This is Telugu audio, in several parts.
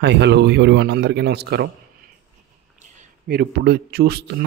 హాయ్ హలో ఎవ్రీవన్, అందరికీ నమస్కారం. మీరు ఇప్పుడు చూస్తున్న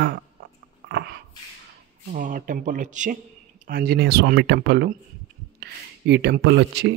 టెంపుల్ వచ్చి ఆంజనేయ స్వామి టెంపుల్. ఈ టెంపుల్ వచ్చి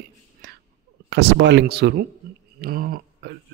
కస్బా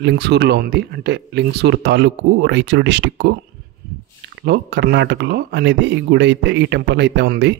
లింగసూరులో ఉంది. అంటే లింగసూరు తాలూకు రాయచూరు డిస్టిక్లో కర్ణాటకలో అనేది ఈ గుడి అయితే, ఈ టెంపుల్ అయితే ఉంది.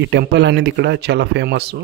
ఈ టెంపుల్ అనేది ఇక్కడ చాలా ఫేమస్.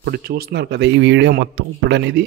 ఇప్పుడు చూస్తున్నారు కదా ఈ వీడియో మొత్తం. ఇప్పుడు అనేది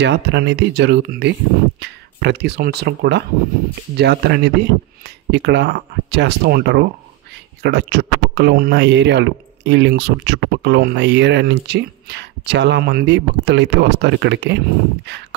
జాతర అనేది జరుగుతుంది. ప్రతి సంవత్సరం కూడా జాతర అనేది ఇక్కడ చేస్తూ ఉంటారు. ఇక్కడ చుట్టుపక్కల ఉన్న ఏరియాలు, ఈ లింగసూరు చుట్టుపక్కల ఉన్న ఏరియా నుంచి చాలామంది భక్తులు అయితే వస్తారు ఇక్కడికి.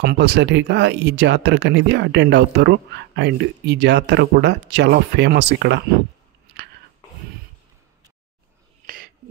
కంపల్సరీగా ఈ జాతరకు అనేది అటెండ్ అవుతారు. అండ్ ఈ జాతర కూడా చాలా ఫేమస్ ఇక్కడ.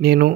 నేను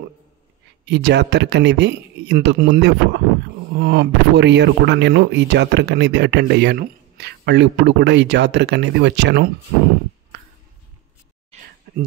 ఈ జాతరకు అనేది ఇంతకుముందే బిఫోర్ ఇయర్ కూడా నేను ఈ జాతరకు అనేది అటెండ్ అయ్యాను. మళ్ళీ ఇప్పుడు కూడా ఈ జాతరకు అనేది వచ్చాను.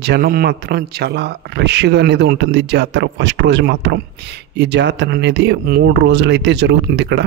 జనం మాత్రం చాలా రష్గా అనేది ఉంటుంది జాతర. ఫస్ట్ రోజు మాత్రం ఈ జాతర అనేది 3 రోజులైతే జరుగుతుంది ఇక్కడ.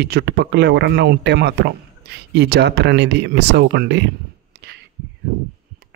ఈ చుట్టుపక్కల ఎవరన్నా ఉంటే మాత్రం ఈ జాతర అనేది మిస్ అవ్వకండి.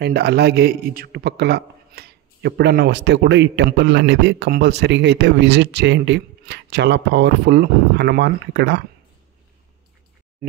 అండ్ అలాగే ఈ చుట్టుపక్కల ఎప్పుడన్నా వస్తే కూడా ఈ టెంపుల్ అనేది కంపల్సరీగా అయితే విజిట్ చేయండి. చాలా పవర్ఫుల్ హనుమాన్ ఇక్కడ.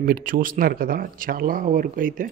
మీరు చూస్తున్నారు కదా, చాలా వరకు అయితే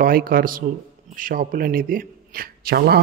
టాయ్ కార్స్ షాపులు అనేది, చాలా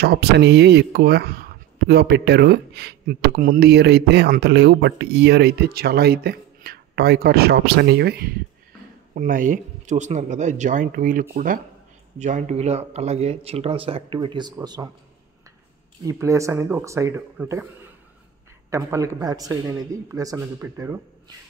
షాప్స్ అనేవి ఎక్కువగా పెట్టారు. ఇంతకు ముందు ఇయర్ అయితే అంత లేవు, బట్ ఈ ఇయర్ అయితే చాలా అయితే టాయ్ కార్ షాప్స్ అనేవి ఉన్నాయి. చూస్తున్నారు కదా, జాయింట్ వీల్ అలాగే చిల్డ్రన్స్ యాక్టివిటీస్ కోసం ఈ ప్లేస్ అనేది ఒక సైడ్, అంటే టెంపుల్కి బ్యాక్ సైడ్ అనేది ఈ ప్లేస్ అనేది పెట్టారు.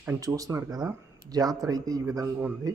అండ్ చూస్తున్నారు కదా, జాతర అయితే ఈ విధంగా ఉంది.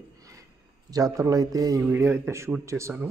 జాతరలో అయితే ఈ వీడియో అయితే షూట్ చేశాను.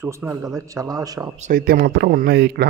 చూస్తున్నారు కదా, చాలా షాప్స్ అయితే మాత్రం ఉన్నాయి ఇక్కడ.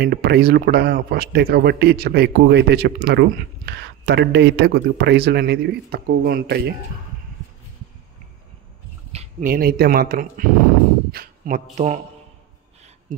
అండ్ ప్రైజులు కూడా ఫస్ట్ డే కాబట్టి చాలా ఎక్కువగా అయితే చెప్తున్నారు. థర్డ్ డే అయితే కొద్దిగా ప్రైజులు అనేది తక్కువగా ఉంటాయి. నేనైతే మాత్రం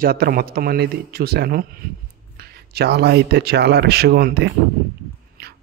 జాతర మొత్తం అనేది చూశాను. చాలా రష్గా ఉంది.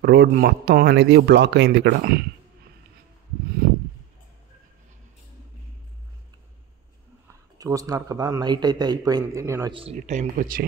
రోడ్ మొత్తం అనేది బ్లాక్ అయింది ఇక్కడ. చూస్తున్నారు కదా, నైట్ అయితే అయిపోయింది నేను వచ్చి టైంకి వచ్చి.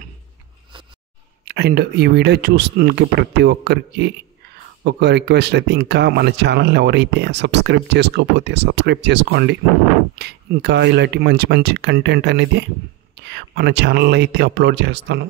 అండ్ ఈ వీడియో చూస్తున్న ప్రతి ఒక్కరికి ఒక రిక్వెస్ట్ అయితే, ఇంకా మన ఛానల్ని ఎవరైతే సబ్స్క్రైబ్ చేసుకోకపోతే సబ్స్క్రైబ్ చేసుకోండి. ఇంకా ఇలాంటి మంచి కంటెంట్ అనేది మన ఛానల్లో అయితే అప్లోడ్ చేస్తాను.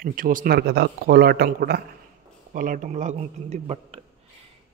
అండ్ చూస్తున్నారు కదా, కోలాటం లాగా ఉంటుంది. బట్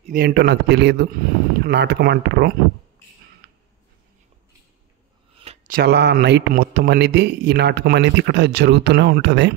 ఇదేంటో నాకు తెలియదు, నాటకం అంటారు. చాలా నైట్ మొత్తం అనేది ఈ నాటకం అనేది ఇక్కడ జరుగుతూనే ఉంటుంది.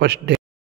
First day